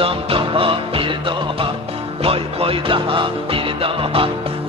zom daha bir daha, koy koy daha bir daha,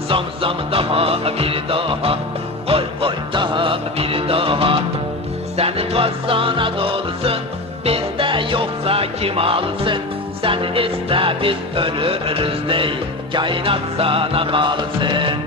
zom zom daha bir daha, koy koy daha bir daha. Senin kazana dolusun, bizde yoksa kim alsın? Sen iste biz ölürüz ney, kainat sana kalsın.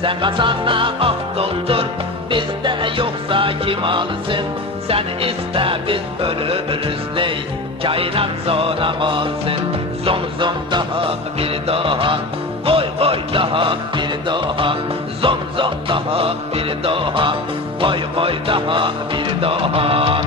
Sen kazana ah doldur, bizde yoksa kim alsın? Sen iste biz ölürüz ney, kainat sana kalsın. Zom zom daha bir daha, koy koy daha bir daha, zom zom daha bir daha, koy koy daha bir daha.